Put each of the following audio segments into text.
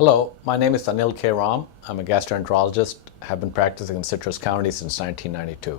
Hello, my name is Anil K. Ram. I'm a gastroenterologist, have been practicing in Citrus County since 1992.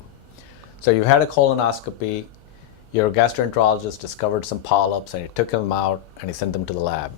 So you had a colonoscopy, your gastroenterologist discovered some polyps and he took them out and he sent them to the lab.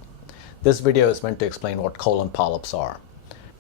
This video is meant to explain what colon polyps are.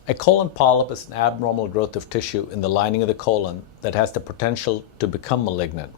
A colon polyp is an abnormal growth of tissue in the lining of the colon that has the potential to become malignant.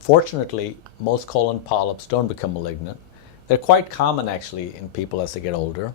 Fortunately, most colon polyps don't become malignant. They're quite common actually in people as they get older.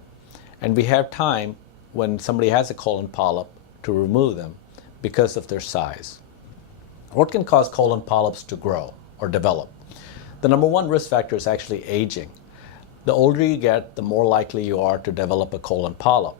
And we have time when somebody has a colon polyp to remove them because of their size. What can cause colon polyps to grow or develop? The number one risk factor is actually aging. The older you get, the more likely you are to develop a colon polyp.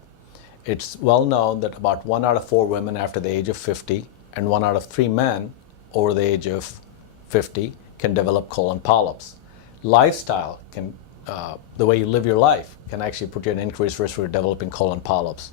It's well known that about 1 out of 4 women after the age of 50 and 1 out of 3 men over the age of 50 can develop colon polyps. Lifestyle can the way you live your life can actually put you at an increased risk for developing colon polyps.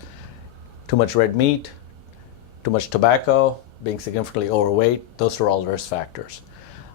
Too much red meat, too much tobacco, being significantly overweight, those are all risk factors.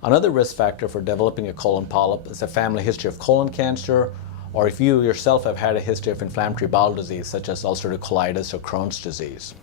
Another risk factor for developing a colon polyp is a family history of colon cancer, or if you yourself have had a history of inflammatory bowel disease such as ulcerative colitis or Crohn's disease.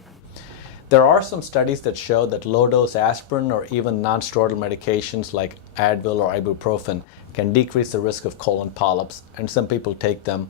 There are some studies that show that low-dose aspirin or even non-steroidal medications like Advil or ibuprofen can decrease the risk of colon polyps, and some people take them,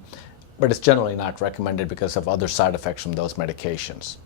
but it's generally not recommended because of other side effects from those medications.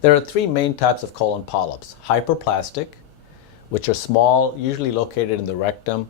There are 3 main types of colon polyps. Hyperplastic, which are small, usually located in the rectum.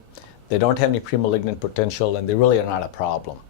They don't have any premalignant potential and they really are not a problem.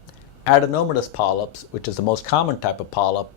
Adenomatous polyps, which is the most common type of polyp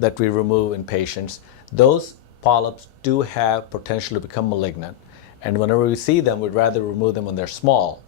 that we remove in patients, those polyps do have potential to become malignant, and whenever we see them, we'd rather remove them when they're small.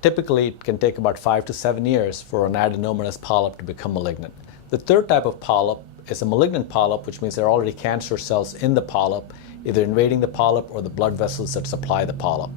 Typically, it can take about 5 to 7 years for an adenomatous polyp to become malignant. The third type of polyp is a malignant polyp, which means there are already cancer cells in the polyp, either invading the polyp or the blood vessels that supply the polyp.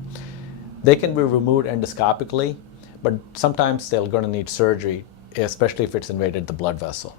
They can be removed endoscopically, but sometimes they're going to need surgery, especially if it's invaded the blood vessel.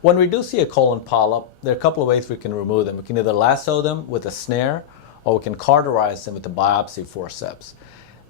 When we do see a colon polyp, there are a couple of ways we can remove them. We can either lasso them with a snare, or we can cauterize them with a biopsy forceps.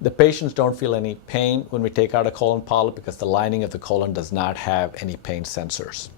The patients don't feel any pain when we take out a colon polyp because the lining of the colon does not have any pain sensors.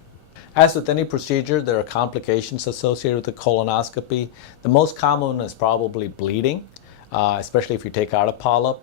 As with any procedure, there are complications associated with the colonoscopy. The most common one is probably bleeding, especially if you take out a polyp,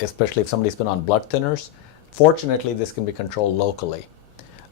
especially if somebody's been on blood thinners. Fortunately, this can be controlled locally.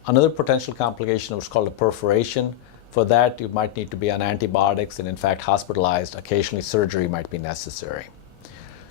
Another potential complication is called a perforation. For that, you might need to be on antibiotics and in fact hospitalized. Occasionally surgery might be necessary.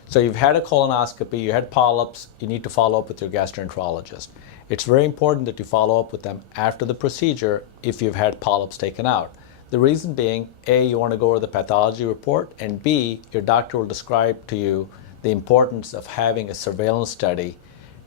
So you've had a colonoscopy, you had polyps, you need to follow up with your gastroenterologist. It's very important that you follow up with them after the procedure if you've had polyps taken out. The reason being, A, you want to go over the pathology report, and B, your doctor will describe to you the importance of having a surveillance study,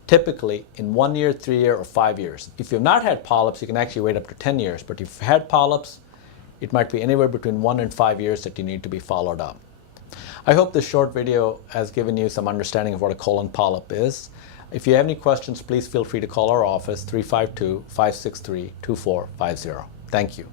typically in 1 year, 3 year, or 5 years. If you've not had polyps, you can actually wait up to 10 years, but if you've had polyps, it might be anywhere between 1 and 5 years that you need to be followed up. I hope this short video has given you some understanding of what a colon polyp is. If you have any questions, please feel free to call our office, 352-563-2450. Thank you.